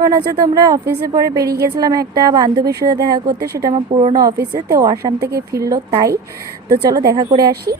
কেমন আছো তোমরা? অফিসে পরে বেরিয়ে গেছিলাম একটা বান্ধবীর সাথে দেখা করতে, সেটা আমার পুরোনো অফিসে। তো ও আসাম থেকে ফিরলো, তাই তো চলো দেখা করে আসি।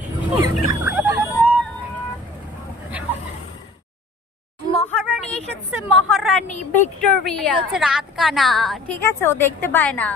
মহারানী এসেছে, মহারানী ভিক্টোরিয়া হচ্ছে রাত কানা, ঠিক আছে? ও দেখতে পায় না।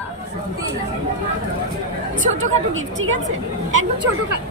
ছোটখাটো গিফট, ঠিক আছে? একদম ছোটখাটো।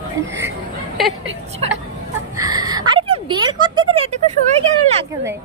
আরে তুই বের করতে তো এতক্ষণ সময় কেন লাগবে?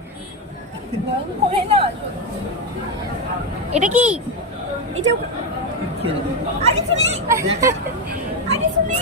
এটা কি? এটা আগে শুনি, আগে শুনি।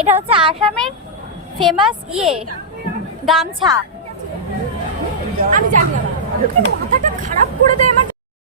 এটা হচ্ছে আসামের ফেমাস গামছা। আমি জানি না, মাথাটা খারাপ করে দেয় আমার।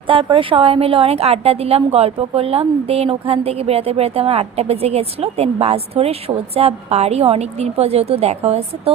তারপরে সবাই মিলে অনেক আড্ডা দিলাম, গল্প করলাম। দেন ওখান থেকে বেড়াতে বেড়াতে আমার 8টা বেজে গেছিলো। দেন বাস ধরে সোজা বাড়ি। অনেক দিন পর যেহেতু দেখা হয়েছে, তো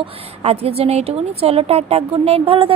আজকের জন্য এইটুকুনি। চলো টাটা, গুড নাইট, ভালো থাকো।